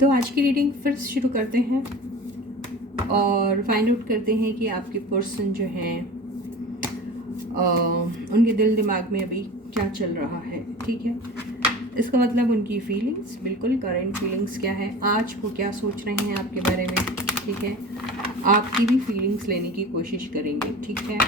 तो आज की रीडिंग फिर से शुरू करते हैं और फाइंड आउट करते हैं कि आपके पर्सन जो हैं उनके दिल दिमाग में अभी क्या चल रहा है। ठीक है, इसका मतलब उनकी फीलिंग्स, बिल्कुल करंट फीलिंग्स क्या है, आज वो क्या सोच रहे हैं आपके बारे में। ठीक है, आपकी भी फीलिंग्स लेने की कोशिश करेंगे। ठीक है,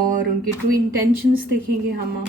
और उनके ट्रू इंटेंशंस देखेंगे हम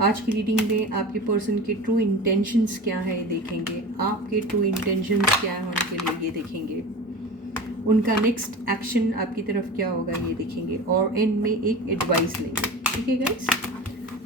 आज की रीडिंग में। आपके पर्सन के ट्रू इंटेंशंस क्या है ये देखेंगे, आपके ट्रू इंटेंशंस क्या है उनके लिए ये देखेंगे, उनका नेक्स्ट एक्शन आपकी तरफ क्या होगा ये देखेंगे, और एंड में एक एडवाइस लेंगे। ठीक है गाइस,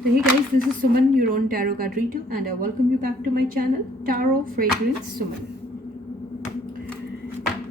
तो hey guys, this is Suman, your own tarot card reader, and I welcome you back to my channel tarot fragrance Suman.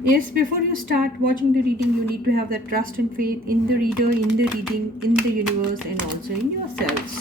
Yes, before you start watching the reading, you need to have that trust and faith in the reader, in the reading, in the universe, and also in yourselves.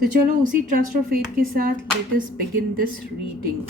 तो चलो उसी trust और faith के साथ let us begin this reading.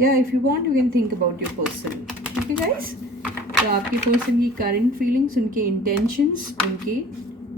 या if you want you can think about your person. ठीक है guys, तो आपके पर्सन की करंट फीलिंग्स, उनके इंटेंशंस, उनके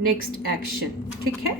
नेक्स्ट एक्शन. ठीक है,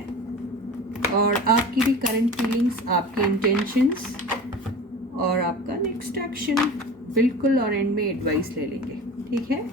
और आपकी भी करंट फीलिंग्स, आपके इंटेंशंस और आपका नेक्स्ट एक्शन, बिल्कुल, और एंड में एडवाइस ले लेंगे. ठीक है,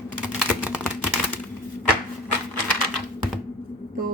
तो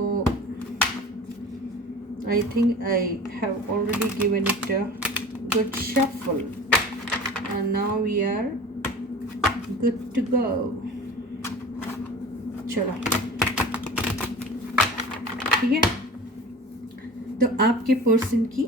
I think I have already given it a good shuffle and now we are good to go. चलो ठीक है, तो आपके पर्सन की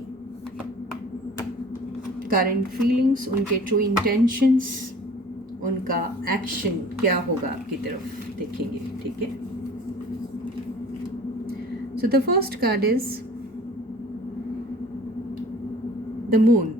करंट फीलिंग्स, उनके ट्रू इंटेंशंस, उनका एक्शन क्या होगा आपकी तरफ देखेंगे. ठीक है, so the first card is the moon.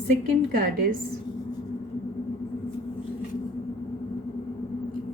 Second card is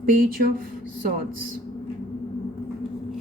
Page of Swords.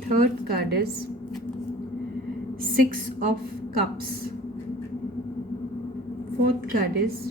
Third card is Six of Cups. Fourth card is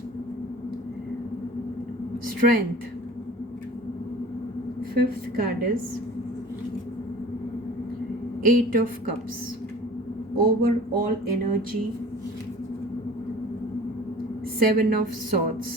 Strength. Fifth card is Eight of Cups. Overall energy, Seven of Swords.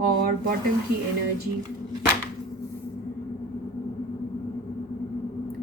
और bottom की energy,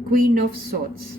queen of swords.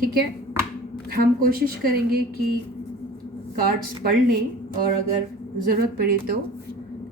ठीक है, हम कोशिश करेंगे कि cards पढ़ लें और अगर ज़रूरत पड़े तो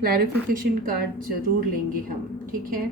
क्लैरिफिकेशन कार्ड ज़रूर लेंगे हम. ठीक है,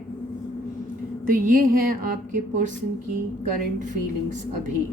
तो ये हैं आपके पर्सन की करंट फीलिंग्स अभी.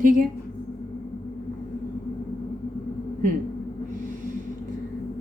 ठीक है,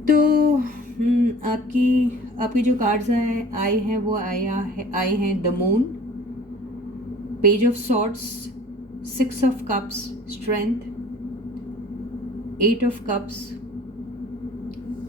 तो आपकी जो कार्ड्स आए हैं वो आए हैं the moon, page of swords, six of cups, strength, eight of cups,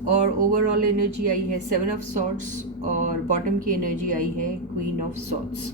और ओवरऑल एनर्जी आई है सेवन ऑफ सॉर्ड्स, और बॉटम की एनर्जी आई है क्वीन ऑफ सॉर्ड्स.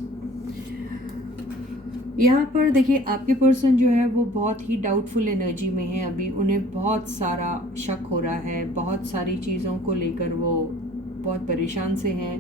यहाँ पर देखिए, आपके पर्सन जो है वो बहुत ही डाउटफुल एनर्जी में है अभी. उन्हें बहुत सारा शक हो रहा है, बहुत सारी चीज़ों को लेकर वो बहुत परेशान से हैं,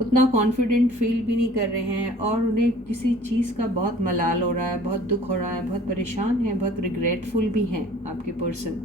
उतना कॉन्फिडेंट फील भी नहीं कर रहे हैं, और उन्हें किसी चीज़ का बहुत मलाल हो रहा है, बहुत दुख हो रहा है, बहुत परेशान है, बहुत रिग्रेटफुल भी हैं आपके पर्सन.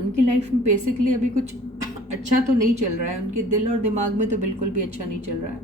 उनकी लाइफ में बेसिकली अभी कुछ अच्छा तो नहीं चल रहा है, उनके दिल और दिमाग में तो बिल्कुल भी अच्छा नहीं चल रहा है.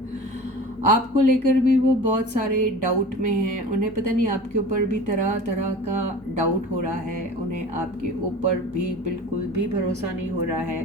आपको लेकर भी वो बहुत सारे डाउट में हैं. उन्हें पता नहीं, आपके ऊपर भी तरह तरह का डाउट हो रहा है. उन्हें आपके ऊपर भी बिल्कुल भी भरोसा नहीं हो रहा है.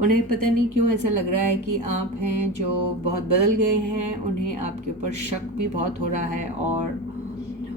उन्हें पता नहीं क्यों ऐसा लग रहा है कि आप हैं जो बहुत बदल गए हैं. उन्हें आपके ऊपर शक भी बहुत हो रहा है, और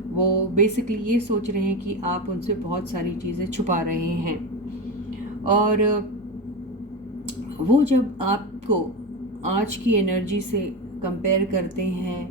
वो बेसिकली ये सोच रहे हैं कि आप उनसे बहुत सारी चीज़ें छुपा रहे हैं. और वो जब आपको आज की एनर्जी से कंपेयर करते हैं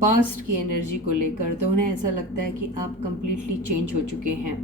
पास्ट की एनर्जी को लेकर, तो उन्हें ऐसा लगता है कि आप कंप्लीटली चेंज हो चुके हैं.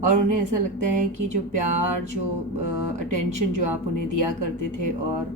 और उन्हें ऐसा लगता है कि जो प्यार, जो अटेंशन जो आप उन्हें दिया करते थे, और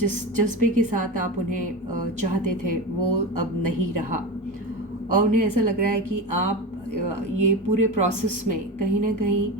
जिस जज्बे के साथ आप उन्हें चाहते थे, वो अब नहीं रहा. और उन्हें ऐसा लग रहा है कि आप ये पूरे प्रोसेस में कहीं ना कहीं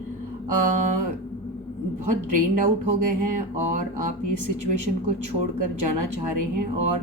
बहुत ड्रेन्ड आउट हो गए हैं और आप ये सिचुएशन को छोड़कर जाना चाह रहे हैं। और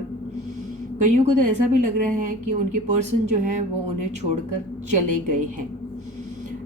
कईयों को तो ऐसा भी लग रहा है कि उनके पर्सन जो है वो उन्हें छोड़कर चले गए हैं।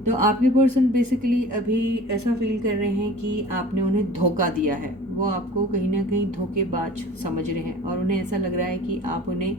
तो आपके पर्सन बेसिकली अभी ऐसा फील कर रहे हैं कि आपने उन्हें धोखा दिया है। वो आपको कहीं ना कहीं धोखेबाज समझ रहे हैं और उन्हें ऐसा लग रहा है कि आप उन्हें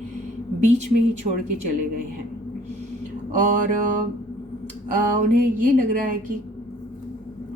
बीच में ही छोड़ के चले गए हैं। और उन्हें ये लग रहा है कि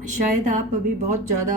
शायद आप अभी बहुत ज़्यादा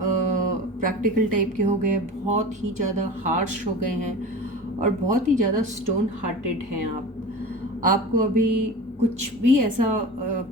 प्रैक्टिकल टाइप के हो गए, बहुत ही ज़्यादा हार्श हो गए हैं और बहुत ही ज़्यादा स्टोन हार्टेड हैं आप। आपको अभी कुछ भी ऐसा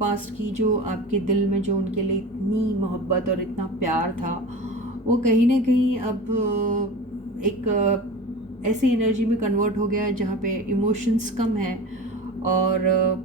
पास्ट की जो आपके दिल में जो उनके लिए इतनी मोहब्बत और इतना प्यार था, वो कहीं ना कहीं अब एक ऐसी एनर्जी में कन्वर्ट हो गया है जहाँ पे इमोशंस कम हैं और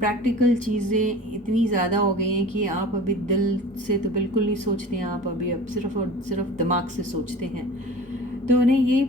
प्रैक्टिकल चीज़ें इतनी ज़्यादा हो गई हैं कि आप अभी दिल से तो बिल्कुल नहीं सोचते हैं, आप अभी अब सिर्फ और सिर्फ दिमाग से सोचते हैं। तो उन्हें ये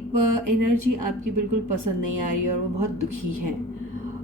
एनर्जी आपकी बिल्कुल पसंद नहीं आ रही और वो बहुत दुखी हैं।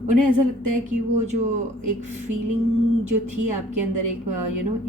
उन्हें ऐसा लगता है कि वो जो एक फीलिंग जो थी आपके अंदर, एक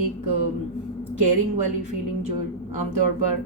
एक केयरिंग वाली फीलिंग जो आमतौर पर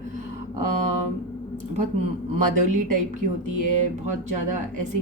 बहुत मदरली टाइप की होती है, बहुत ज़्यादा ऐसी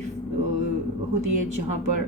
होती है जहाँ पर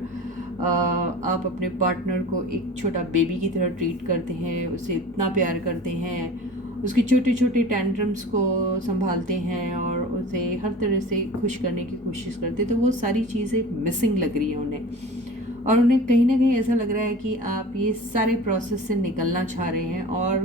आप अपने पार्टनर को एक छोटा बेबी की तरह ट्रीट करते हैं, उसे इतना प्यार करते हैं, उसके छोटे छोटे टैंट्रम्स को संभालते हैं और उसे हर तरह से खुश करने की कोशिश करते हैं। तो वो सारी चीज़ें मिसिंग लग रही हैं उन्हें और उन्हें कहीं ना कहीं ऐसा लग रहा है कि आप ये सारे प्रोसेस से निकलना चाह रहे हैं और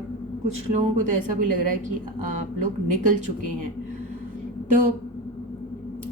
कुछ लोगों को तो ऐसा भी लग रहा है कि आप लोग निकल चुके हैं। तो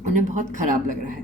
उन्हें बहुत ख़राब लग रहा है,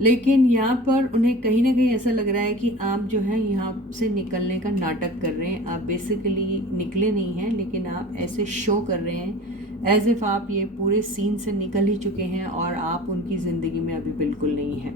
लेकिन यहाँ पर उन्हें कहीं ना कहीं ऐसा लग रहा है कि आप जो है यहाँ से निकलने का नाटक कर रहे हैं। आप बेसिकली निकले नहीं हैं, लेकिन आप ऐसे शो कर रहे हैं एज इफ़ आप ये पूरे सीन से निकल ही चुके हैं और आप उनकी ज़िंदगी में अभी बिल्कुल नहीं हैं।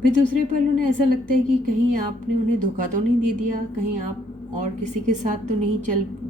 फिर दूसरे पल उन्हें ऐसा लगता है कि कहीं आपने उन्हें धोखा तो नहीं दे दिया, कहीं आप और किसी के साथ तो नहीं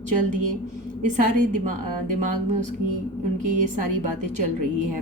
चल दिए। ये सारे दिमाग में उनकी ये सारी बातें चल रही है।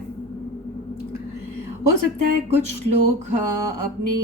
हो सकता है कुछ लोग अपनी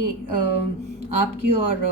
आपकी और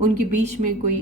उनके बीच में कोई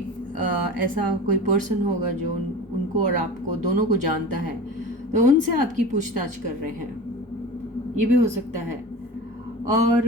ऐसा कोई पर्सन होगा जो उनको और आपको दोनों को जानता है, तो उनसे आपकी पूछताछ कर रहे हैं, ये भी हो सकता है। और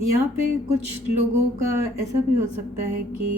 यहाँ पे कुछ लोगों का ऐसा भी हो सकता है कि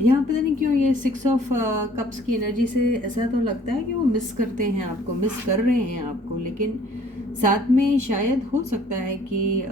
यहाँ पता नहीं क्यों ये 6 ऑफ कप्स की एनर्जी से ऐसा तो लगता है कि वो मिस करते हैं आपको, मिस कर रहे हैं आपको, लेकिन साथ में शायद हो सकता है कि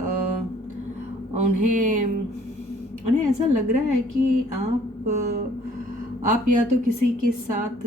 उन्हें ऐसा लग रहा है कि आप या तो किसी के साथ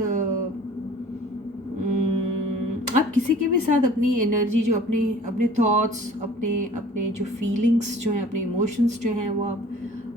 आप किसी के भी साथ अपनी एनर्जी जो अपने थॉट्स, अपने जो फीलिंग्स जो हैं, अपने इमोशंस जो हैं, वो आप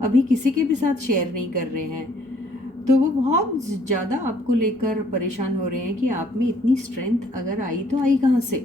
अभी किसी के भी साथ शेयर नहीं कर रहे हैं। तो वो बहुत ज़्यादा आपको लेकर परेशान हो रहे हैं कि आप में इतनी स्ट्रेंथ अगर आई तो आई कहाँ से,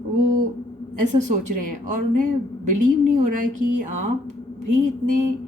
वो ऐसा सोच रहे हैं। और उन्हें बिलीव नहीं हो रहा है कि आप भी इतने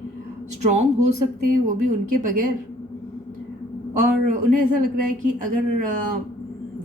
स्ट्रॉन्ग हो सकते हैं, वो भी उनके बगैर। और उन्हें ऐसा लग रहा है कि अगर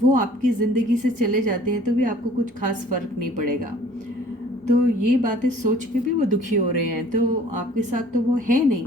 वो आपकी ज़िंदगी से चले जाते हैं तो भी आपको कुछ खास फ़र्क नहीं पड़ेगा। तो ये बातें सोच के भी वो दुखी हो रहे हैं। तो आपके साथ तो वो है नहीं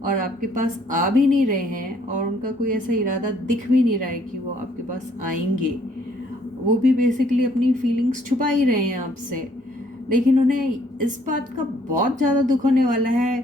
और आपके पास आ भी नहीं रहे हैं और उनका कोई ऐसा इरादा दिख भी नहीं रहा है कि वो आपके पास आएंगे। वो भी बेसिकली अपनी फीलिंग्स छुपा ही रहे हैं आपसे, लेकिन उन्हें इस बात का बहुत ज़्यादा दुख होने वाला है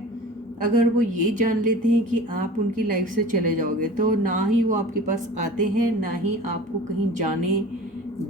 अगर वो ये जान लेते हैं कि आप उनकी लाइफ से चले जाओगे। तो ना ही वो आपके पास आते हैं, ना ही आपको कहीं जाने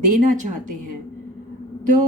देना चाहते हैं। तो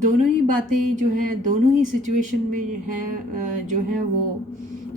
दोनों ही बातें जो हैं, दोनों ही सिचुएशन में हैं जो हैं वो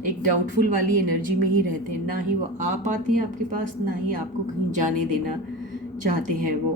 एक डाउटफुल वाली एनर्जी में ही रहते हैं। ना ही वो आ पाते हैं आपके पास, ना ही आपको कहीं जाने देना चाहते हैं वो।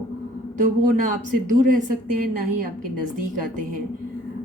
तो वो ना आपसे दूर रह सकते हैं, ना ही आपके नज़दीक आते हैं,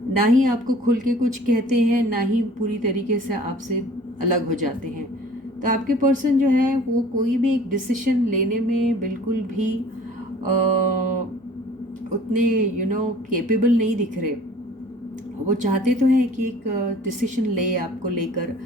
ना ही आपको खुल के कुछ कहते हैं, ना ही पूरी तरीके से आपसे अलग हो जाते हैं। तो आपके पर्सन जो है वो कोई भी एक डिसीजन लेने में बिल्कुल भी उतने केपेबल नहीं दिख रहे। वो चाहते तो हैं कि एक डिसीजन ले, आपको लेकर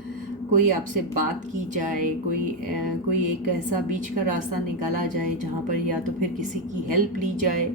कोई आपसे बात की जाए, कोई एक ऐसा बीच का रास्ता निकाला जाए जहाँ पर या तो फिर किसी की हेल्प ली जाए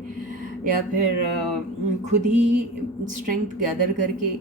या फिर खुद ही स्ट्रेंथ गैदर करके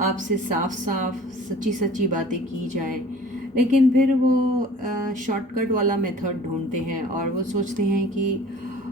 आपसे साफ साफ सच्ची सच्ची बातें की जाएं, लेकिन फिर वो शॉर्टकट वाला मेथड ढूंढते हैं और वो सोचते हैं कि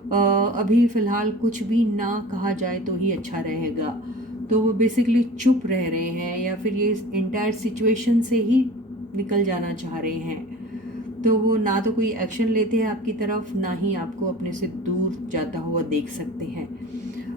अभी फ़िलहाल कुछ भी ना कहा जाए तो ही अच्छा रहेगा। तो वो बेसिकली चुप रह रहे हैं या फिर ये इंटायर सिचुएशन से ही निकल जाना चाह रहे हैं। तो वो ना तो कोई एक्शन लेते हैं आपकी तरफ, ना ही आपको अपने से दूर जाता हुआ देख सकते हैं।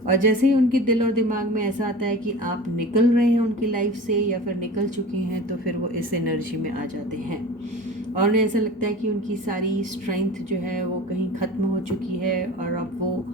और जैसे ही उनके दिल और दिमाग में ऐसा आता है कि आप निकल रहे हैं उनकी लाइफ से या फिर निकल चुके हैं, तो फिर वो इस एनर्जी में आ जाते हैं और उन्हें ऐसा लगता है कि उनकी सारी स्ट्रेंथ जो है वो कहीं ख़त्म हो चुकी है और अब वो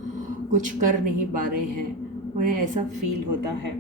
कुछ कर नहीं पा रहे हैं, उन्हें ऐसा फील होता है।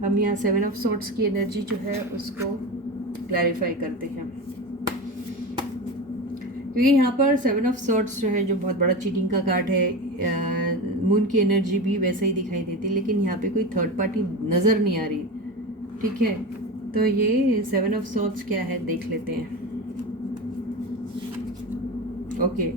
हम यहाँ 7 ऑफ सॉर्ड्स की एनर्जी जो है उसको क्लैरिफाई करते हैं, क्योंकि यहाँ पर 7 ऑफ सॉर्ड्स जो है जो बहुत बड़ा चीटिंग का कार्ड है। मून की एनर्जी भी वैसे ही दिखाई देती है, लेकिन यहाँ पे कोई थर्ड पार्टी नज़र नहीं आ रही। ठीक है, तो ये 7 ऑफ सॉर्ड्स क्या है देख लेते हैं। ओके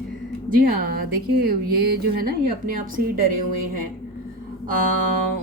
जी हाँ, देखिए ये जो है ना, ये अपने आप से ही डरे हुए हैं।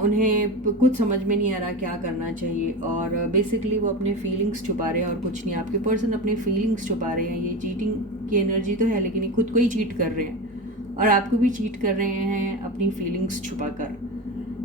उन्हें कुछ समझ में नहीं आ रहा क्या करना चाहिए और बेसिकली वो अपने फीलिंग्स छुपा रहे हैं और कुछ नहीं। आपके पर्सन अपने फीलिंग्स छुपा रहे हैं। ये चीटिंग की एनर्जी तो है, लेकिन ये खुद को ही चीट कर रहे हैं और आपको भी चीट कर रहे हैं अपनी फीलिंग्स छुपा कर।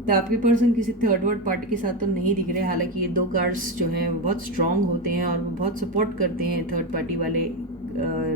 तो आपके पर्सन किसी थर्ड वर्ड पार्टी के साथ तो नहीं दिख रहे। हालांकि ये 2 कार्ड्स जो हैं वो बहुत स्ट्रांग होते हैं और वो बहुत सपोर्ट करते हैं थर्ड पार्टी वाले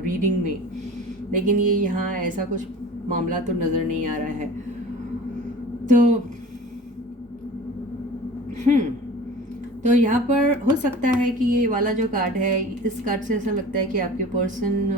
रीडिंग में, लेकिन ये यहाँ ऐसा कुछ मामला तो नज़र नहीं आ रहा है। तो यहाँ पर हो सकता है कि ये वाला जो कार्ड है, इस कार्ड से ऐसा लगता है कि आपके पर्सन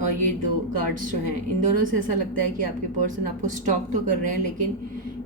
और ये 2 कार्ड्स जो हैं, इन दोनों से ऐसा लगता है कि आपके पर्सन आपको स्टॉक तो कर रहे हैं, लेकिन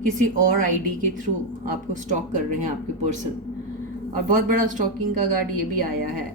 किसी और आईडी के थ्रू आपको स्टॉक कर रहे हैं आपके पर्सन। और बहुत बड़ा स्टॉकिंग का कार्ड ये भी आया है।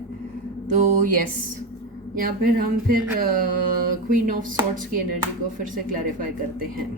तो यस, या फिर हम क्वीन ऑफ सॉर्ड्स की एनर्जी को फिर से क्लैरिफाई करते हैं।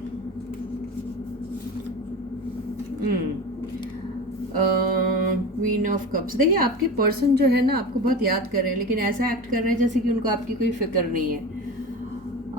क्वीन ऑफ कप्स, देखिए आपके पर्सन जो है ना आपको बहुत याद कर रहे हैं, लेकिन ऐसा एक्ट कर रहे हैं जैसे कि उनको आपकी कोई फिक्र नहीं है।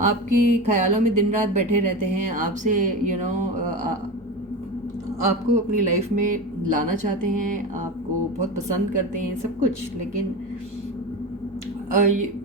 आपकी ख्यालों में दिन रात बैठे रहते हैं, आपसे आपको अपनी लाइफ में लाना चाहते हैं, आपको बहुत पसंद करते हैं सब कुछ, लेकिन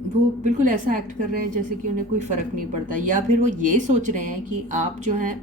वो बिल्कुल ऐसा एक्ट कर रहे हैं जैसे कि उन्हें कोई फ़र्क नहीं पड़ता। या फिर वो ये सोच रहे हैं कि आप जो हैं,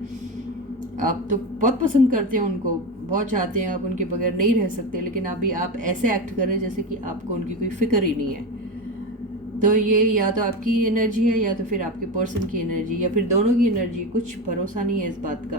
आप तो बहुत पसंद करते हैं उनको, बहुत चाहते हैं, आप उनके बगैर नहीं रह सकते, लेकिन अभी आप ऐसे एक्ट कर रहे हैं जैसे कि आपको उनकी कोई फिक्र ही नहीं है। तो ये या तो आपकी एनर्जी है या तो फिर आपके पर्सन की एनर्जी या फिर दोनों की एनर्जी, कुछ भरोसा नहीं है इस बात का।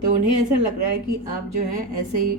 तो उन्हें ऐसा लग रहा है कि आप जो है ऐसे ही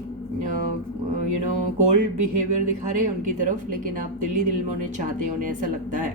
कोल्ड बिहेवियर दिखा रहे हैं उनकी तरफ, लेकिन आप दिल में उन्हें चाहते हैं, उन्हें ऐसा लगता है।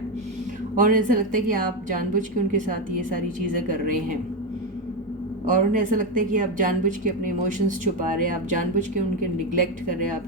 और उन्हें ऐसा लगता है कि आप जानबूझ के उनके साथ ये सारी चीज़ें कर रहे हैं और उन्हें ऐसा लगता है कि आप जानबूझ के अपने इमोशंस छुपा रहे हैं, आप जानबूझ के उनके निगलेक्ट कर रहे हैं, आप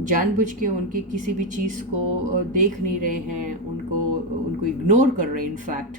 जानबूझ के उनकी किसी भी चीज़ को देख नहीं रहे हैं, उनको इग्नोर कर रहे हैं इनफैक्ट।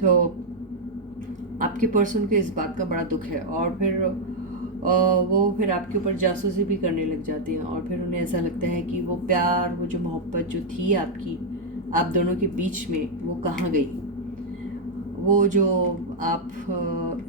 तो आपके पर्सन को इस बात का बड़ा दुख है और फिर वो फिर आपके ऊपर जासूसी भी करने लग जाते हैं और फिर उन्हें ऐसा लगता है कि वो प्यार, वो जो मोहब्बत जो थी आपकी, आप दोनों के बीच में, वो कहाँ गई। वो जो आप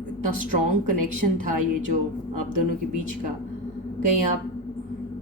इतना स्ट्रॉन्ग कनेक्शन था, ये जो आप दोनों के बीच का, कहीं आप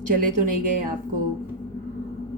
चले तो नहीं गए, आपको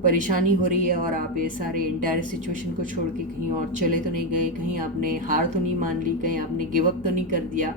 परेशानी हो रही है और आप ये सारे इंटायर सिचुएशन को छोड़ के कहीं और चले तो नहीं गए, कहीं आपने हार तो नहीं मान ली, कहीं आपने गिव अप तो नहीं कर दिया।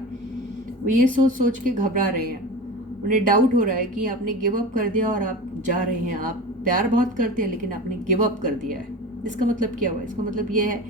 वो ये सोच के घबरा रहे हैं, उन्हें डाउट हो रहा है कि आपने गिव अप कर दिया और आप जा रहे हैं। आप प्यार बहुत करते हैं लेकिन आपने गिव अप कर दिया है। इसका मतलब क्या हुआ? इसका मतलब ये है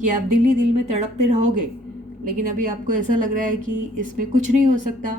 कि आप दिल ही दिल में तड़पते रहोगे, लेकिन अभी आपको ऐसा लग रहा है कि इसमें कुछ नहीं हो सकता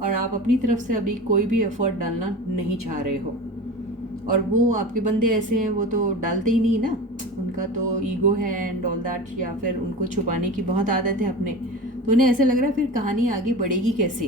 और आप अपनी तरफ से अभी कोई भी एफर्ट डालना नहीं चाह रहे हो। और वो आपके बंदे ऐसे हैं, वो तो डालते ही नहीं ना, उनका तो ईगो है एंड ऑल दैट, या फिर उनको छुपाने की बहुत आदत है अपने। तो उन्हें ऐसा लग रहा है फिर कहानी आगे बढ़ेगी कैसे,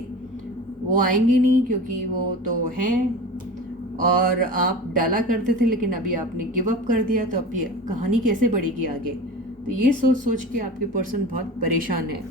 वो आएंगे नहीं क्योंकि वो तो हैं और आप डाला करते थे लेकिन अभी आपने गिव अप कर दिया, तो अब ये कहानी कैसे बढ़ेगी आगे। तो ये सोच के आपके पर्सन बहुत परेशान है।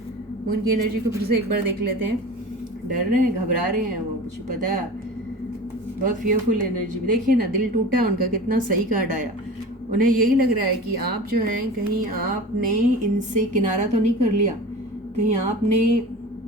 उनकी एनर्जी को फिर से एक बार देख लेते हैं। डर रहे हैं, घबरा रहे हैं, वो मुझे पता है, बहुत फियरफुल एनर्जी। देखिए ना, दिल टूटा उनका, कितना सही कार्ड आया। उन्हें यही लग रहा है कि आप जो हैं, कहीं आपने इनसे किनारा तो नहीं कर लिया, कहीं आपने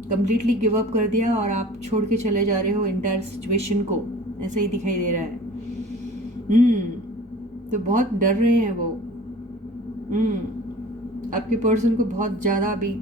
कम्प्लीटली गिव अप कर दिया और आप छोड़ के चले जा रहे हो इंटायर सिचुएशन को, ऐसा ही दिखाई दे रहा है। तो बहुत डर रहे हैं वो। आपके पर्सन को बहुत ज़्यादा अभी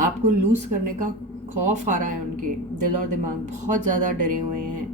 आपको लूज़ करने का खौफ आ रहा है। उनके दिल और दिमाग बहुत ज़्यादा डरे हुए हैं।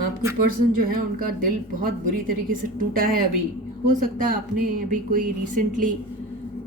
आपके पर्सन जो है उनका दिल बहुत बुरी तरीके से टूटा है अभी। हो सकता है आपने अभी कोई रिसेंटली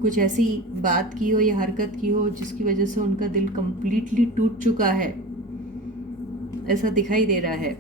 कुछ ऐसी बात की हो या हरकत की हो जिसकी वजह से उनका दिल कम्प्लीटली टूट चुका है, ऐसा दिखाई दे रहा है।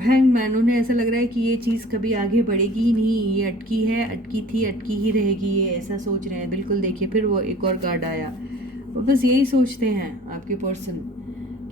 हैंगमैन, उन्हें ऐसा लग रहा है कि ये चीज़ कभी आगे बढ़ेगी ही नहीं, ये अटकी है, अटकी थी, अटकी ही रहेगी, ये ऐसा सोच रहे हैं। बिल्कुल देखिए, फिर वो एक और कार्ड आया। वो बस यही सोचते हैं आपके पर्सन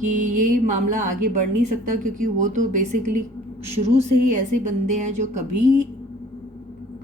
कि ये मामला आगे बढ़ नहीं सकता, क्योंकि वो तो बेसिकली शुरू से ही ऐसे बंदे हैं जो कभी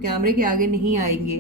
कैमरे के आगे नहीं आएंगे,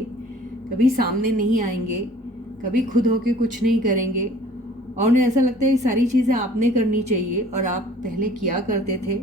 कभी सामने नहीं आएंगे, कभी खुद होके कुछ नहीं करेंगे। और उन्हें ऐसा लगता है ये सारी चीज़ें आपने करनी चाहिए और आप पहले किया करते थे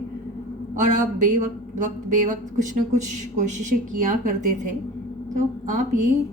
और आप बेवक्त कुछ ना कुछ कोशिशें किया करते थे, तो आप ये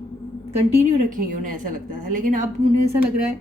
कंटिन्यू रखेंगे, उन्हें ऐसा लगता है। लेकिन अब उन्हें ऐसा लग रहा है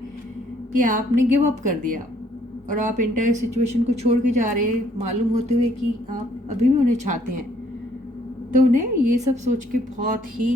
कि आपने गिव अप कर दिया और आप इंटायर सिचुएशन को छोड़ के जा रहे हैं, मालूम होते हुए कि आप अभी भी उन्हें चाहते हैं। तो उन्हें ये सब सोच के बहुत ही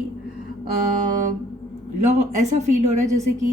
ऐसा फील हो रहा है जैसे कि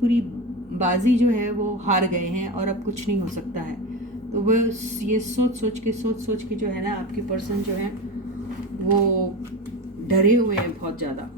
पूरी बाजी जो है वो हार गए हैं और अब कुछ नहीं हो सकता है। तो वो ये सोच सोच के जो है ना, आपके पर्सन जो है वो डरे हुए हैं बहुत ज़्यादा।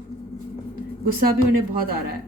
गुस्सा भी उन्हें बहुत आ रहा है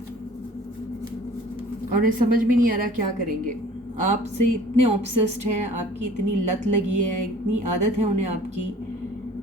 और उन्हें समझ में नहीं आ रहा क्या करेंगे। आपसे इतने ऑब्सेस्ड हैं, आपकी इतनी लत लगी है, इतनी आदत है उन्हें आपकी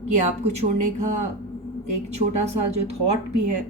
कि आपको छोड़ने का एक छोटा सा जो थॉट भी है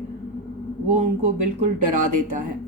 वो उनको बिल्कुल डरा देता है,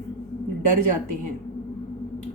डर जाते हैं।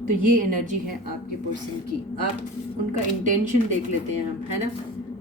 तो ये एनर्जी है आपके पर्सन की। आप उनका इंटेंशन देख लेते हैं हम, है ना।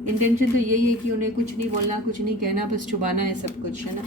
इंटेंशन तो यही है कि उन्हें कुछ नहीं बोलना, कुछ नहीं कहना, बस छुपाना है सब कुछ, है ना।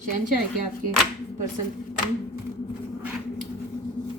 शहंशाह है क्या आपके पर्सन?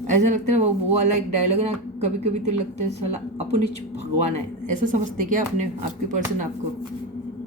ऐसा लगता है वो वाला एक डायलॉग है ना, कभी कभी तो लगता है साला अपन भगवान है, ऐसा समझते क्या अपने आपके पर्सन आपको,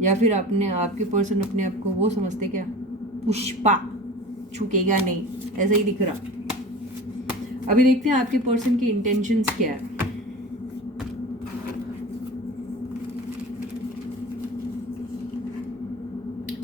या फिर आपने आपके पर्सन अपने आप को वो समझते क्या, पुष्पा छूकेगा नहीं, ऐसा ही दिख रहा। अभी देखते हैं आपके पर्सन की इंटेंशंस क्या है।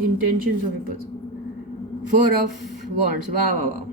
Intentions of a person, 4 of wands. वाह वाह वाह।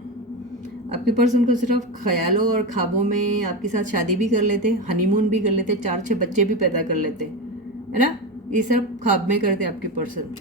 आपके पर्सन को सिर्फ ख्यालों और ख्वाबों में आपके साथ शादी भी कर लेते, हनीमून भी कर लेते, 4-6 बच्चे भी पैदा कर लेते, है ना। ये सब ख्वाब में करते आपके पर्सन।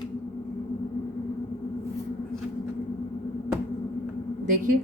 देखिए,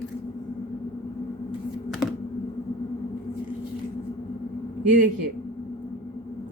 ये देखिए,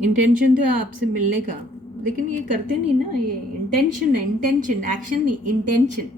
इंटेंशन तो है आपसे मिलने का, लेकिन ये करते नहीं ना। ये इंटेंशन है, इंटेंशन, एक्शन नहीं, इंटेंशन।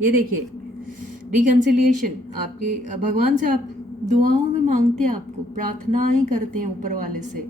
ये देखिए, रिकन्सिलिएशन। आपके भगवान से आप दुआओं में मांगते हैं, आपको प्रार्थनाएं करते हैं ऊपर वाले से,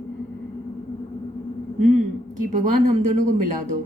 कि भगवान हम दोनों को मिला दो।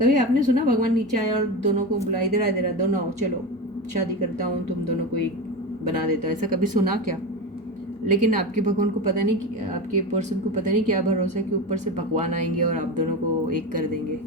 कभी आपने सुना भगवान नीचे आया और दोनों को बुला, इधर इधर दोनों चलो शादी करता हूँ, तुम दोनों को एक बना देता हूँ, ऐसा कभी सुना क्या? लेकिन आपके भगवान को पता नहीं, आपके पर्सन को पता नहीं क्या भरोसा है कि ऊपर से भगवान आएंगे और आप दोनों को एक कर देंगे।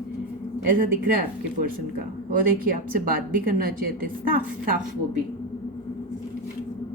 ऐसा दिख रहा है आपके पर्सन का। और देखिए, आपसे बात भी करना चाहते, साफ साफ वो भी।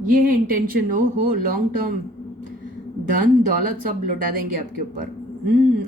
ये है इंटेंशन। ओ हो, लॉन्ग टर्म धन दौलत सब लौटा देंगे आपके ऊपर।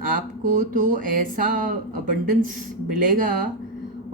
आपको तो ऐसा अबंडेंस मिलेगा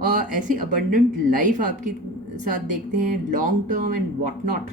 और ऐसी अबंडेंट लाइफ आपके साथ देखते हैं, long term and what not.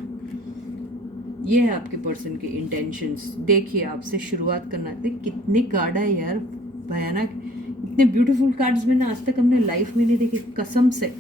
ये है आपके पर्सन के इंटेंशंस। देखिए, आपसे शुरुआत करना है। कितने कार्ड है यार, भयानक। इतने ब्यूटीफुल कार्ड्स मैंने आज तक हमने लाइफ में नहीं देखे, कसम से।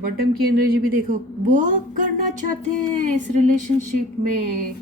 बॉटम की एनर्जी भी देखो, वो करना चाहते हैं इस रिलेशनशिप में,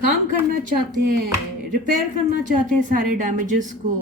काम करना चाहते हैं, रिपेयर करना चाहते हैं सारे डैमेजेस को,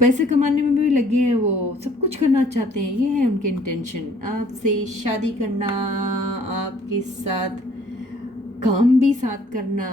पैसे कमाने में भी लगे हैं, वो सब कुछ करना चाहते हैं। ये है उनके इंटेंशन, आपसे शादी करना, आपके साथ काम भी साथ करना,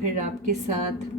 फिर आपके साथ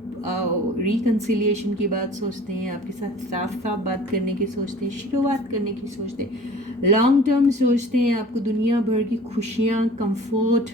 रिकन्सिलिएशन की बात सोचते हैं, आपके साथ साफ साफ बात करने की सोचते हैं, शुरुआत करने की सोचते हैं, लॉन्ग टर्म सोचते हैं, आपको दुनिया भर की खुशियाँ, कंफर्ट,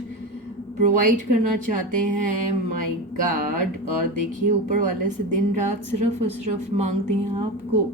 प्रोवाइड करना चाहते हैं। My God. और देखिए ऊपर वाले से दिन रात सिर्फ और सिर्फ मांगते हैं आपको,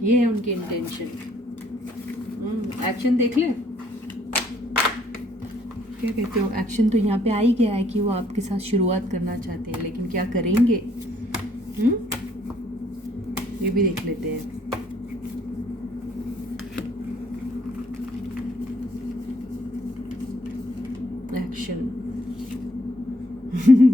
ये है उनकी इंटेंशन। एक्शन देख ले, क्या कहते हो, एक्शन तो यहाँ पे आ ही गया है कि वो आपके साथ शुरुआत करना चाहते हैं, लेकिन क्या करेंगे ये भी देख लेते हैं। एक्शन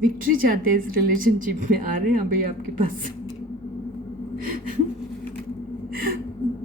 विक्ट्री चाहते हैं इस रिलेशनशिप में, आ रहे हैं अभी आपके पास।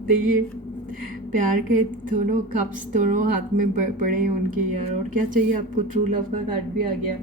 देखिए प्यार के दोनों कप्स दोनों हाथ में पड़े हैं उनके यार, और क्या चाहिए आपको। ट्रू लव का कार्ड भी आ गया।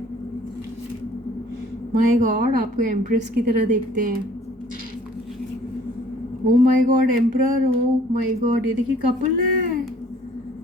माय गॉड, आपको एम्प्रेस की तरह देखते हैं। Oh my god, emperor, oh my god, ये देखिए कपल है।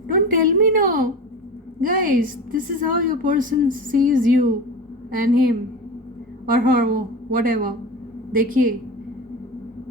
Don't tell me now guys, this is how your person sees you and him और हर, व्हाटएवर। देखिए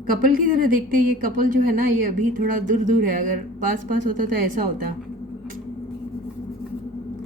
कपल की तरह देखते हैं। ये कपल जो है ना, ये अभी थोड़ा दूर दूर है, अगर पास पास होता तो ऐसा होता,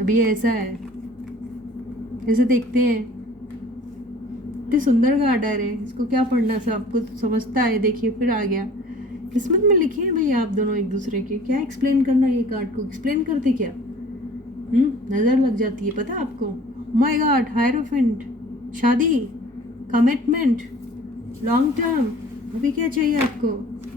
अभी ऐसा है, ऐसे देखते हैं। इतने सुंदर कार्ड आ रहे हैं, इसको क्या पढ़ना, सब कुछ समझता है। देखिए फिर आ गया, किस्मत में लिखे हैं भाई आप दोनों एक दूसरे के। क्या एक्सप्लेन करना, ये कार्ड को एक्सप्लेन करते क्या, नज़र लग जाती है, पता आपको। माय गॉड, हायरोफेंट, शादी, कमिटमेंट, लॉन्ग टर्म। अभी क्या चाहिए आपको,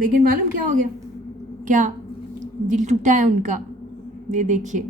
लेकिन मालूम क्या हो गया, क्या दिल टूटा है उनका। ये देखिए,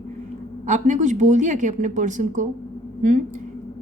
आपने कुछ बोल दिया कि अपने पर्सन को,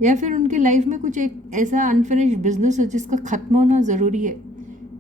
या फिर उनके लाइफ में कुछ एक ऐसा अनफिनिश्ड बिजनेस है जिसका ख़त्म होना ज़रूरी है।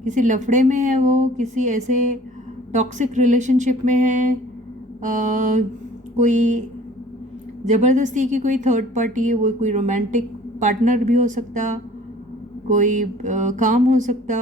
किसी लफड़े में है वो, किसी ऐसे टॉक्सिक रिलेशनशिप में है, कोई ज़बरदस्ती की कोई थर्ड पार्टी है, वो कोई रोमांटिक पार्टनर भी हो सकता, कोई काम हो सकता,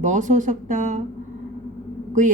बॉस हो सकता, कोई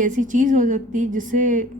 ऐसी चीज़ हो सकती जिससे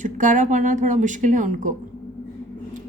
छुटकारा पाना थोड़ा मुश्किल है उनको।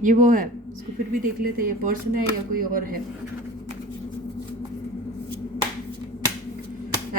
ये वो है, इसको फिर भी देख लेते हैं, ये पर्सन है या कोई और है।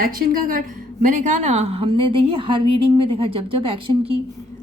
एक्शन का कार्ड मैंने कहा ना, हमने देखिए हर रीडिंग में देखा, जब जब एक्शन की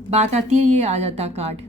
बात आती है ये आ जाता कार्ड,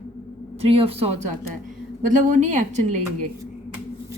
3 ऑफ सॉर्ड्स आता है। मतलब वो नहीं एक्शन लेंगे,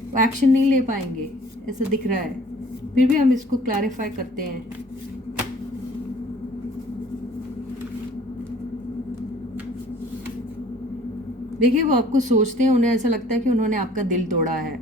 वो एक्शन नहीं ले पाएंगे, ऐसा दिख रहा है। फिर भी हम इसको क्लैरिफाई करते हैं। देखिए वो आपको सोचते हैं, उन्हें ऐसा लगता है कि उन्होंने आपका दिल तोड़ा है,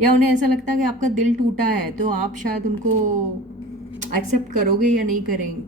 या उन्हें ऐसा लगता है कि आपका दिल टूटा है, तो आप शायद उनको एक्सेप्ट करोगे या नहीं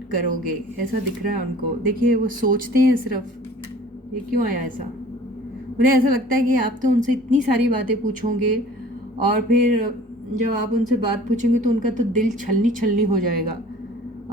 करोगे, ऐसा दिख रहा है उनको। देखिए वो सोचते हैं सिर्फ। ये क्यों आया ऐसा, उन्हें ऐसा लगता है कि आप तो उनसे इतनी सारी बातें पूछोगे, और फिर जब आप उनसे बात पूछेंगे तो उनका तो दिल छलनी हो जाएगा।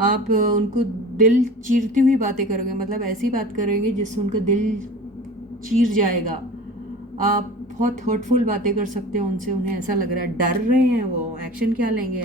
आप उनको दिल चीरती हुई बातें करोगे, मतलब ऐसी बात करेंगे जिससे उनका दिल चीर जाएगा। आप बहुत हर्टफुल बातें कर सकते हो उनसे, उन्हें ऐसा लग रहा है, डर रहे हैं वो, एक्शन क्या लेंगे।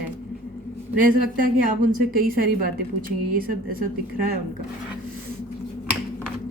उन्हें ऐसा लगता है कि आप उनसे कई सारी बातें पूछेंगे, ये सब ऐसा दिख रहा है उनका।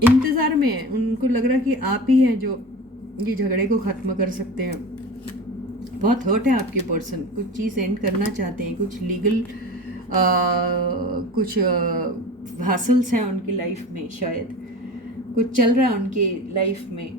इंतज़ार में है, उनको लग रहा है कि आप ही हैं जो ये झगड़े को ख़त्म कर सकते हैं। बहुत हर्ट है आपके पर्सन, कुछ चीज़ एंड करना चाहते हैं, कुछ लीगल कुछ हासिल्स हैं उनकी लाइफ में, शायद कुछ चल रहा है उनकी लाइफ में,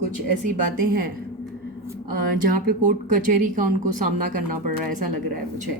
कुछ ऐसी बातें हैं जहाँ पे कोर्ट कचहरी का उनको सामना करना पड़ रहा है, ऐसा लग रहा है मुझे।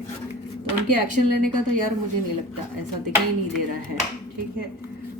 तो उनके एक्शन लेने का तो यार मुझे नहीं लगता, ऐसा दिखाई नहीं दे रहा है। ठीक है,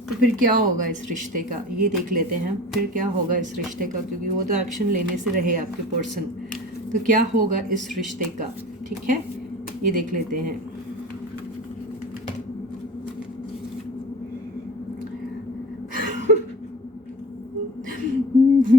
तो फिर क्या होगा इस रिश्ते का, ये देख लेते हैं। फिर क्या होगा इस रिश्ते का, क्योंकि वो तो एक्शन लेने से रहे आपके पर्सन, तो क्या होगा इस रिश्ते का। ठीक है, ये देख लेते हैं।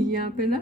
यहाँ पे ना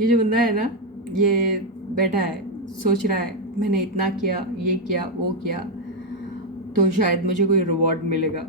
ये जो बंदा है ना, ये बैठा है, सोच रहा है मैंने इतना किया, ये किया, वो किया, तो शायद मुझे कोई रिवॉर्ड मिलेगा।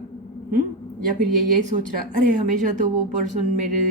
या फिर ये यही सोच रहा, अरे हमेशा तो वो पर्सन मेरे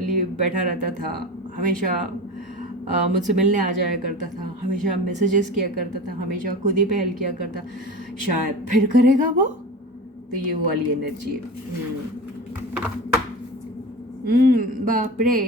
लिए बैठा रहता था, हमेशा मुझसे मिलने आ जाया करता था, हमेशा मैसेजेस किया करता था, हमेशा खुद ही पहल किया करता, शायद फिर करेगा वो। तो ये वो वाली एनर्जी है। बाप रे,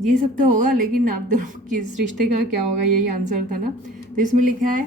ये सब तो होगा, लेकिन आप दोनों के इस रिश्ते का क्या होगा, यही आंसर था ना। तो इसमें लिखा है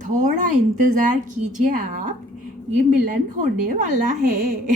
थोड़ा इंतज़ार कीजिए आप, ये मिलन होने वाला है।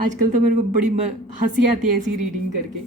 आजकल तो मेरे को बड़ी हंसी आती है ऐसी रीडिंग करके।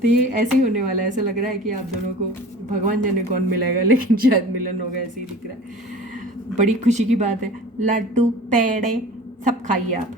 तो ये ऐसे ही होने वाला है, ऐसा लग रहा है कि आप दोनों को भगवान जाने कौन मिलेगा, लेकिन शायद मिलन होगा, ऐसे ही दिख रहा है। बड़ी खुशी की बात है, लड्डू पेड़े सब खाइए आप,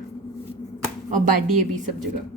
और बांटिए भी सब जगह।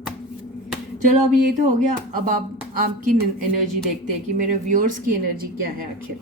चलो अब ये तो हो गया, अब आप आपकी एनर्जी देखते हैं कि मेरे व्यूअर्स की एनर्जी क्या है आखिर।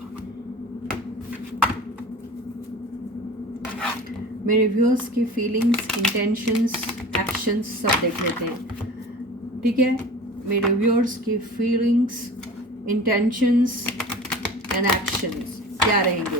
मेरे व्यूअर्स की फीलिंग्स, इंटेंशंस, एक्शंस सब देख लेते हैं, ठीक है। मेरे व्यूअर्स की फीलिंग्स, इंटेंशंस एंड एक्शंस क्या रहेंगे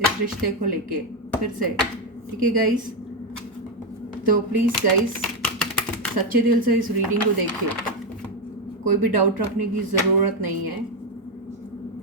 इस रिश्ते को लेके फिर से, ठीक है गाइस। तो प्लीज़ गाइस सच्चे दिल से इस रीडिंग को देखिए, कोई भी डाउट रखने की ज़रूरत नहीं है,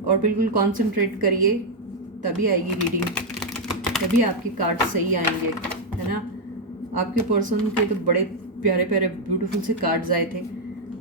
और बिल्कुल कंसंट्रेट करिए, तभी आएगी रीडिंग, तभी आपके कार्ड सही आएंगे, है ना। आपके पर्सन के तो बड़े प्यारे प्यारे ब्यूटीफुल से कार्ड्स आए थे,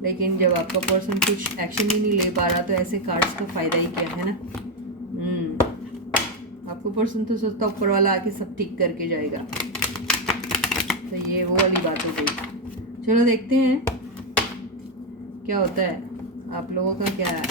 लेकिन जब आपका पर्सन कुछ एक्शन ही नहीं ले पा रहा तो ऐसे कार्ड्स का फ़ायदा ही क्या है ना। आपको पर्सन तो सोचता ऊपर वाला आके सब ठीक करके जाएगा, तो ये वो वाली बात हो गई। चलो देखते हैं क्या होता है, आप लोगों का क्या है,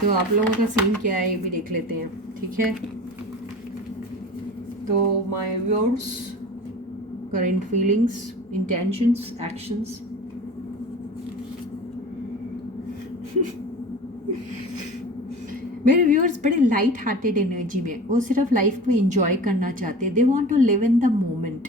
तो आप लोगों का सीन क्या है ये भी देख लेते हैं, ठीक है। तो my viewers, current feelings, intentions, actions. मेरे व्यूअर्स बड़े लाइट हार्टेड एनर्जी में, वो सिर्फ लाइफ को एंजॉय करना चाहते हैं, they want to live in the moment.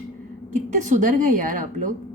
कितने सुधर गए यार आप लोग।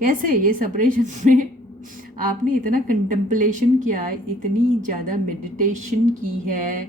कैसे ये सेपरेशन में आपने इतना कंटेम्पलेशन किया है, इतनी ज़्यादा मेडिटेशन की है,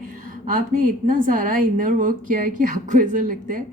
आपने इतना सारा इनर वर्क किया है कि आपको ऐसा लगता है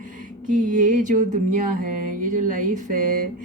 कि ये जो दुनिया है, ये जो लाइफ है,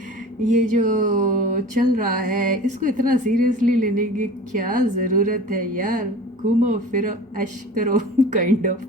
ये जो चल रहा है, इसको इतना सीरियसली लेने की क्या ज़रूरत है यार। घूमो फिरो ऐश करो काइंड ऑफ।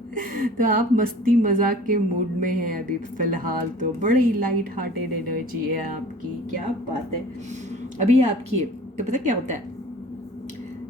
तो आप मस्ती मजाक के मूड में हैं अभी फ़िलहाल, तो बड़ी लाइट हार्टेड एनर्जी है आपकी, क्या बात है अभी आपकी। तो पता क्या होता है,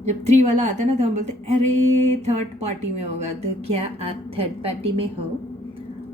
जब 3 वाला आता है ना तो हम बोलते हैं अरे थर्ड पार्टी में होगा। तो क्या आप थर्ड पार्टी में हो?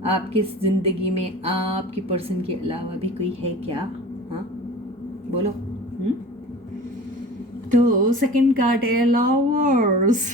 आपकी ज़िंदगी में आपकी पर्सन के अलावा भी कोई है क्या? हाँ बोलो। तो सेकंड कार्ड है लवर्स।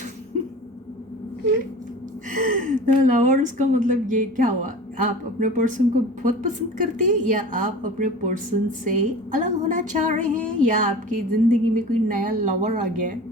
तो लवर्स का मतलब ये क्या हुआ, आप अपने पर्सन को बहुत पसंद करते हैं, या आप अपने पर्सन से अलग होना चाह रहे हैं, या आपकी ज़िंदगी में कोई नया लवर आ गया है।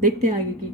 देखते हैं आगे की।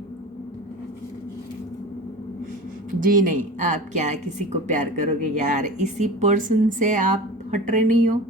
जी नहीं, आप क्या किसी को प्यार करोगे यार, इसी पर्सन से आप हट रहे नहीं हो,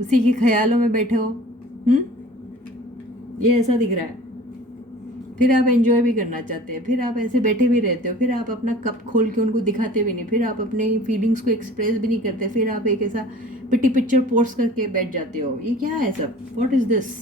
उसी के ख्यालों में बैठे हो। ये ऐसा दिख रहा है। फिर आप एंजॉय भी करना चाहते हैं, फिर आप ऐसे बैठे भी रहते हो, फिर आप अपना कप खोल के उनको दिखाते भी नहीं, फिर आप अपने फीलिंग्स को एक्सप्रेस भी नहीं करते, फिर आप एक ऐसा पिटी पिक्चर पोस्ट करके बैठ जाते हो। ये क्या है सब, what is this?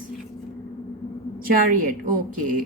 Chariot, okay.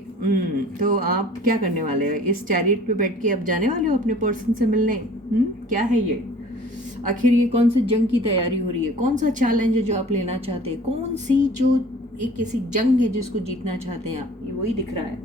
तो आप क्या करने वाले हो? इस चैरियट पे बैठ के आप जाने वाले हो अपने पर्सन से मिलने? क्या है ये आखिर? ये कौन सी जंग की तैयारी हो रही है? कौन सा चैलेंज है जो आप लेना चाहते हैं? कौन सी जो एक ऐसी जंग है जिसको जीतना चाहते हैं आप? ये वही दिख रहा है।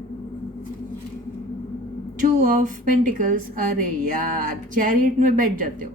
2 ऑफ पेंटिकल्स। अरे यार, चैरियट में बैठ जाते हो,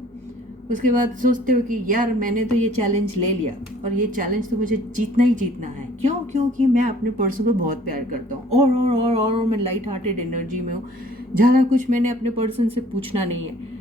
उसके बाद सोचते हो कि यार मैंने तो ये चैलेंज ले लिया, और ये चैलेंज तो मुझे जीतना ही जीतना है। क्यों? क्योंकि मैं अपने पर्सन को बहुत प्यार करता हूँ, और मैं लाइट हार्टेड एनर्जी में हूँ। ज़्यादा कुछ मैंने अपने पर्सन से पूछना नहीं है,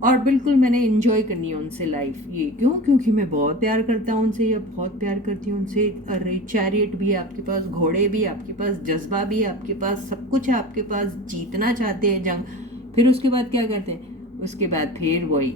और बिल्कुल मैंने एंजॉय करनी है उनसे लाइफ। ये क्यों? क्योंकि मैं बहुत प्यार करता हूँ उनसे, या बहुत प्यार करती हूँ उनसे। अरे चैरियट भी है आपके पास, घोड़े भी आपके पास, जज्बा भी आपके पास, सब कुछ है आपके पास, जीतना चाहते हैं जंग। फिर उसके बाद क्या करते हैं? उसके बाद फिर वही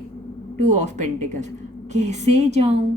2 ऑफ पेंटिकल्स। कैसे जाऊँ,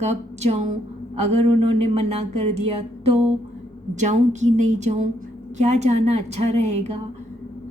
कब जाऊँ, अगर उन्होंने मना कर दिया तो जाऊँ कि नहीं जाऊँ, क्या जाना अच्छा रहेगा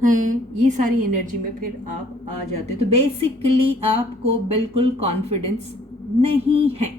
हैं, ये सारी एनर्जी में फिर आप आ जाते हो। तो बेसिकली आपको बिल्कुल कॉन्फिडेंस नहीं है।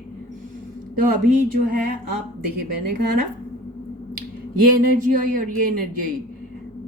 तो अभी जो है आप देखिए, मैंने कहा ना ये एनर्जी आई और ये एनर्जी आई,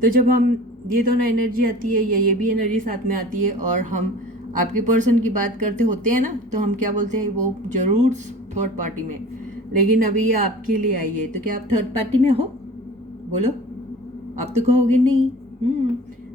तो जब हम ये दोनों एनर्जी आती है या ये भी एनर्जी साथ में आती है, और हम आपके पर्सन की बात करते होते हैं ना, तो हम क्या बोलते हैं? वो ज़रूर थर्ड पार्टी में। लेकिन अभी ये आपके लिए आई है, तो क्या आप थर्ड पार्टी में हो? बोलो। आप तो कहोगे नहीं।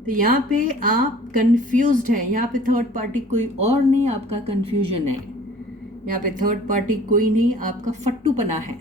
तो यहाँ पे आप कंफ्यूज्ड हैं, यहाँ पे थर्ड पार्टी कोई और नहीं, आपका कंफ्यूजन है। यहाँ पे थर्ड पार्टी कोई नहीं, आपका फट्टूपना है।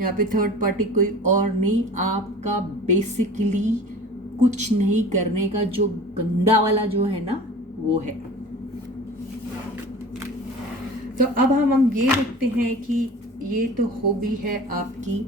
यहाँ पे थर्ड पार्टी कोई और नहीं, आपका बेसिकली कुछ नहीं करने का जो गंदा वाला जो है ना वो है। तो अब हम ये देखते हैं कि ये तो हॉबी है आपकी,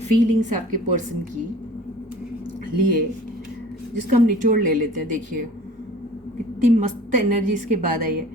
फीलिंग्स आपके पर्सन की लिए, जिसका हम निचोड़ ले लेते हैं। देखिए कितनी मस्त एनर्जी इसके बाद आई है।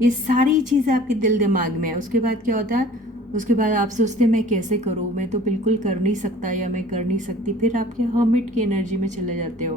ये सारी चीज़ें आपके दिल दिमाग में है। उसके बाद क्या होता है, उसके बाद आप सोचते हैं मैं कैसे करूँ, मैं तो बिल्कुल कर नहीं सकता या मैं कर नहीं सकती। फिर आपके हर्मिट की एनर्जी में चले जाते हो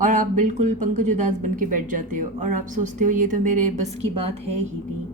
और आप बिल्कुल पंकज उदास बन के बैठ जाते हो और आप सोचते हो ये तो मेरे बस की बात है ही नहीं,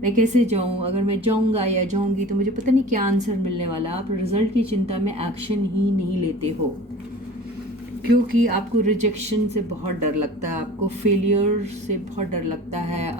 मैं कैसे जाऊँ, अगर मैं जाऊँगा या जाऊँगी तो मुझे पता नहीं क्या आंसर मिलने वाला। आप रिजल्ट की चिंता में एक्शन ही नहीं लेते हो, क्योंकि आपको रिजेक्शन से बहुत डर लगता है, आपको फेलियर से बहुत डर लगता है,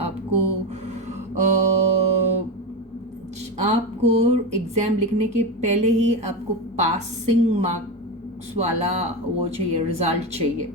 आपको एग्ज़ाम लिखने के पहले ही आपको पासिंग मार्क्स वाला वो चाहिए, रिज़ल्ट चाहिए।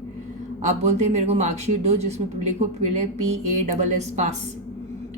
आप बोलते हैं मेरे को मार्कशीट दो जिसमें लिखो पहले PASS पास,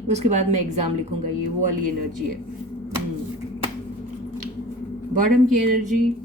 उसके बाद मैं एग्ज़ाम लिखूँगा। ये वो वाली एनर्जी है। बॉटम की एनर्जी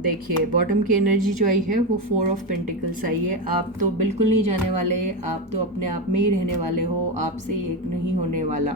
देखिए, बॉटम की एनर्जी जो आई है वो 4 ऑफ पेंटिकल्स आई है। आप तो बिल्कुल नहीं जाने वाले, आप तो अपने आप में ही रहने वाले हो, आपसे एक नहीं होने वाला।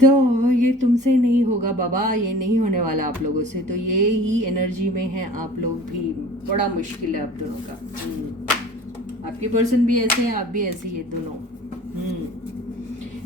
तो ये तुमसे नहीं होगा बाबा, ये नहीं होने वाला आप लोगों से। तो ये ही एनर्जी में है आप लोग भी, बड़ा मुश्किल है आप दोनों का। आपके पर्सन भी ऐसे हैं, आप भी ऐसी है दोनों।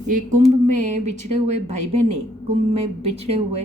ये कुंभ में बिछड़े हुए भाई बहन नहीं, कुंभ में बिछड़े हुए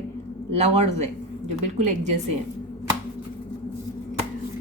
लवर्स हैं जो बिल्कुल एक जैसे हैं।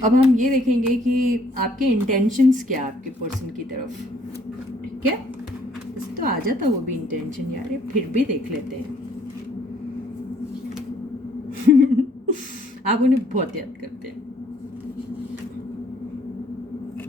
अब हम ये देखेंगे कि आपके इंटेंशंस क्या है आपके पर्सन की तरफ, ठीक है। वैसे तो आ जाता वो भी इंटेंशन यार, ये फिर भी देख लेते हैं। आप उन्हें बहुत याद करते हैं,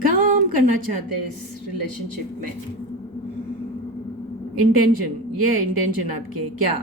काम करना चाहते हैं इस रिलेशनशिप में। इंटेंशन, ये इंटेंशन आपके क्या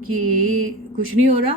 कि कुछ नहीं हो रहा,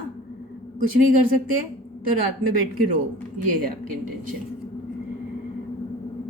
कुछ नहीं कर सकते तो रात में बैठ के रो, ये है आपकी इंटेंशन।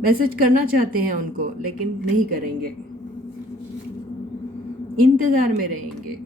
मैसेज करना चाहते हैं उनको लेकिन नहीं करेंगे, इंतज़ार में रहेंगे।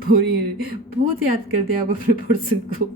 पूरी बहुत याद करते हैं आप अपने पर्सन को,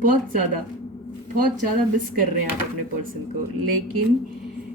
बहुत ज़्यादा मिस कर रहे हैं आप अपने पर्सन को। लेकिन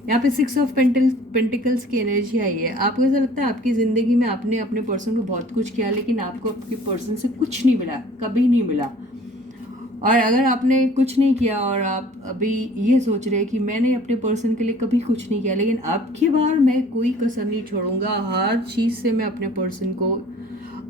यहाँ पे 6 ऑफ पेंटिकल्स की एनर्जी आई है। आपको ऐसा लगता है आपकी ज़िंदगी में आपने अपने पर्सन को बहुत कुछ किया, लेकिन आपको आपके पर्सन से कुछ नहीं मिला, कभी नहीं मिला। और अगर आपने कुछ नहीं किया और आप अभी ये सोच रहे हैं कि मैंने अपने पर्सन के लिए कभी कुछ नहीं किया, लेकिन अब की बार मैं कोई कसर नहीं छोड़ूंगा, हर चीज़ से मैं अपने पर्सन को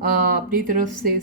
अपनी तरफ से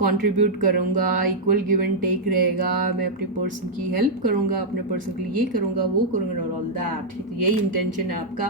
कंट्रीब्यूट करूँगा, इक्वल गिव एंड टेक रहेगा। मैं अपने पर्सन की हेल्प करूँगा, अपने पर्सन के लिए ये करूँगा वो करूँगा, ऑल दैट। यही इंटेंशन है आपका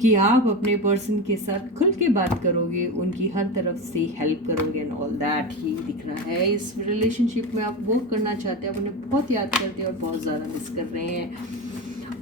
कि आप अपने पर्सन के साथ खुल के बात करोगे, उनकी हर तरफ से हेल्प करोगे एंड ऑल दैट। ही दिख रहा है इस रिलेशनशिप में आप वो करना चाहते हैं, आप उन्हें बहुत याद करते हैं और बहुत ज़्यादा मिस कर रहे हैं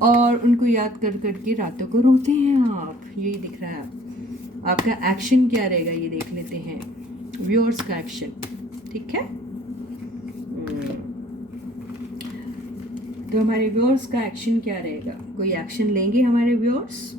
और उनको याद कर करके रातों को रोते हैं आप, यही दिख रहा है। आपका एक्शन क्या रहेगा ये देख लेते हैं, व्यूअर्स का एक्शन, ठीक है। तो हमारे व्यूअर्स का एक्शन क्या रहेगा, कोई एक्शन लेंगे हमारे व्यूअर्स?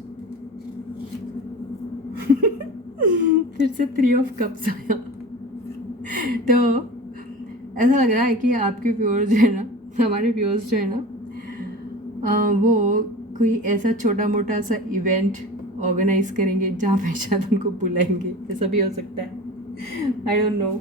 फिर से 3 ऑफ कप्स आया। तो ऐसा लग रहा है कि आपके व्यूअर्स जो है ना, हमारे व्यूअर्स जो है ना, वो कोई ऐसा छोटा मोटा सा इवेंट ऑर्गेनाइज करेंगे जहाँ पे शायद उनको बुलाएंगे, ऐसा भी हो सकता है, I don't know.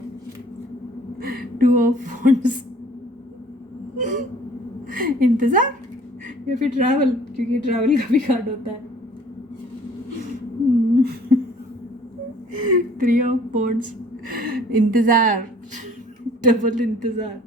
2 of wands, इंतज़ार या फिर ट्रैवल, क्योंकि ट्रैवल का भी कार्ड होता है। 3 ऑफ वॉन्ड्स, इंतज़ार, डबल इंतज़ार।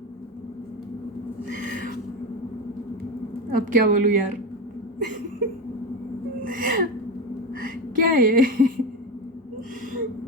अब क्या बोलूँ यार। क्या है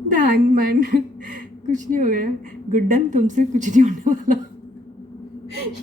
द हैंगमैन, कुछ नहीं हो गया गुड्डन, तुमसे कुछ नहीं होने वाला।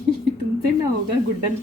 ये तुमसे ना होगा गुड्डन,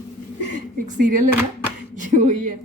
एक सीरियल है ना, ये वही है।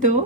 तो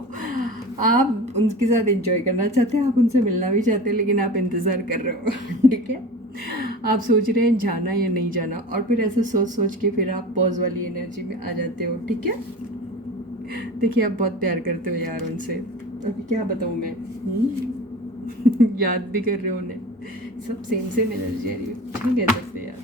आप उनके साथ एंजॉय करना चाहते हैं, आप उनसे मिलना भी चाहते हैं, लेकिन आप इंतज़ार कर रहे हो, ठीक है। आप सोच रहे हैं जाना या नहीं जाना, और फिर ऐसे सोच सोच के फिर आप पॉज वाली एनर्जी में आ जाते हो, ठीक है। देखिए आप बहुत प्यार करते हो यार उनसे, अभी क्या बताऊँ मैं। याद भी कर रहे हो उन्हें, सब सेम एनर्जी आ रही है, नहीं कह सकते यार।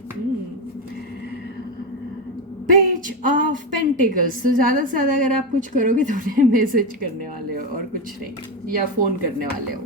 पेज ऑफ पेंटिकल्स, तो ज़्यादा से ज़्यादा अगर आप कुछ करोगे तो उन्हें मैसेज करने वाले हो और कुछ नहीं, या फ़ोन करने वाले हो।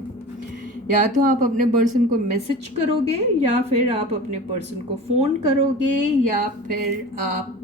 या तो आप अपने पर्सन को मैसेज करोगे, या फिर आप अपने पर्सन को फ़ोन करोगे, या फिर आप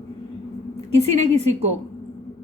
किसी न किसी को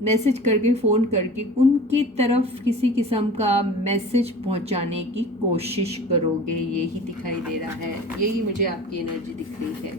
मैसेज करके फ़ोन करके उनकी तरफ किसी किस्म का मैसेज पहुंचाने की कोशिश करोगे। यही दिखाई दे रहा है, यही मुझे आपकी एनर्जी दिख रही है।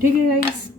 ठीक है गाइस,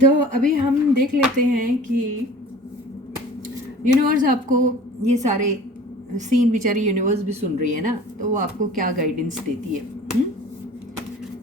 तो अभी हम देख लेते हैं कि यूनिवर्स आपको ये सारे सीन, बेचारी यूनिवर्स भी सुन रही है ना, तो वो आपको क्या गाइडेंस देती है।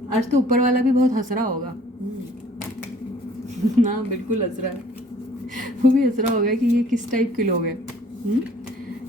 आज तो ऊपर वाला भी बहुत हंस रहा होगा। ना बिल्कुल हंस रहा है, वो भी हंस रहा होगा कि ये किस टाइप के लोग हैं।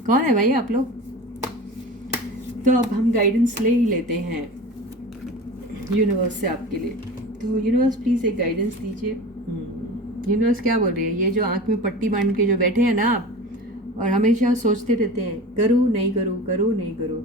कौन है भाई आप लोग। तो अब हम गाइडेंस ले ही लेते हैं यूनिवर्स से आपके लिए। तो यूनिवर्स प्लीज़ एक गाइडेंस दीजिए। यूनिवर्स क्या बोल रही है, ये जो आँख में पट्टी बांध के जो बैठे हैं ना आप, और हमेशा सोचते रहते हैं करूँ नहीं करूँ, करूँ नहीं करूँ,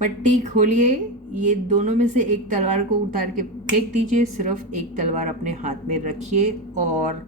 पट्टी खोलिए, ये दोनों में से एक तलवार को उतार के फेंक दीजिए, सिर्फ एक तलवार अपने हाथ में रखिए और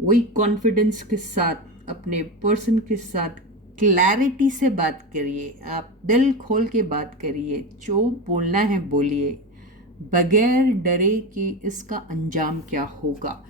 वही कॉन्फिडेंस के साथ अपने पर्सन के साथ क्लैरिटी से बात करिए। आप दिल खोल के बात करिए, जो बोलना है बोलिए, बगैर डरे कि इसका अंजाम क्या होगा।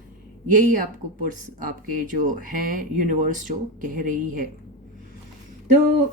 यही आपको आपके जो हैं यूनिवर्स जो कह रही है। तो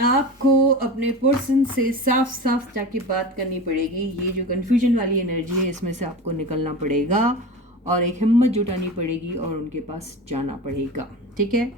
आपको अपने पर्सन से साफ साफ जाके बात करनी पड़ेगी। ये जो कन्फ्यूजन वाली एनर्जी है, इसमें से आपको निकलना पड़ेगा और एक हिम्मत जुटानी पड़ेगी और उनके पास जाना पड़ेगा। ठीक है,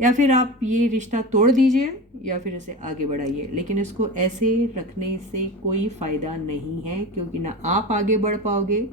या फिर आप ये रिश्ता तोड़ दीजिए या फिर इसे आगे बढ़ाइए, लेकिन इसको ऐसे रखने से कोई फ़ायदा नहीं है, क्योंकि ना आप आगे बढ़ पाओगे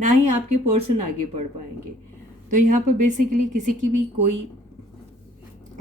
ना ही आपके पर्सन आगे बढ़ पाएंगे। तो यहाँ पर बेसिकली किसी की भी कोई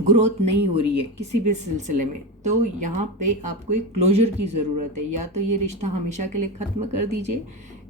ग्रोथ नहीं हो रही है किसी भी सिलसिले में। तो यहाँ पे आपको एक क्लोजर की ज़रूरत है, या तो ये रिश्ता हमेशा के लिए ख़त्म कर दीजिए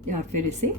या फिर इसे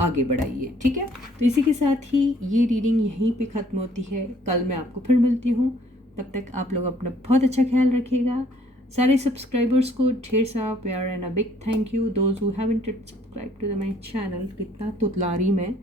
आगे बढ़ाइए। ठीक है, तो इसी के साथ ही ये रीडिंग यहीं पे ख़त्म होती है। कल मैं आपको फिर मिलती हूँ, तब तक आप लोग अपना बहुत अच्छा ख्याल रखिएगा। सारे सब्सक्राइबर्स को ढेर सारा प्यार and a big thank you. Those who haven't subscribed to my channel, कितना तुतला रही मैं,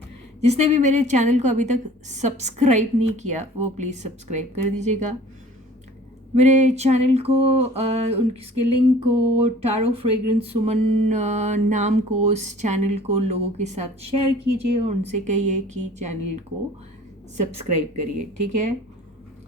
जिसने भी मेरे चैनल को अभी तक सब्सक्राइब नहीं किया वो प्लीज़ सब्सक्राइब कर दीजिएगा। मेरे चैनल को उनकी लिंक को, टारो फ्रेग्रेंस सुमन नाम को, उस चैनल को लोगों के साथ शेयर कीजिए और उनसे कहिए कि चैनल को सब्सक्राइब करिए। ठीक है,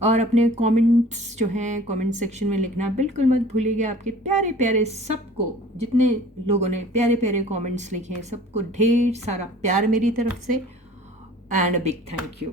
और अपने कमेंट्स जो हैं कमेंट सेक्शन में लिखना बिल्कुल मत भूलिएगा। आपके प्यारे प्यारे सबको, जितने लोगों ने प्यारे प्यारे कमेंट्स लिखे हैं, सबको ढेर सारा प्यार मेरी तरफ से and a big thank you.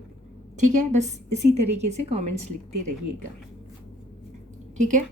ठीक है, बस इसी तरीके से कमेंट्स लिखते रहिएगा। ठीक है,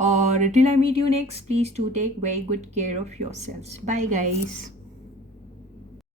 और till I meet you next, please to take very good care of yourselves. Bye guys.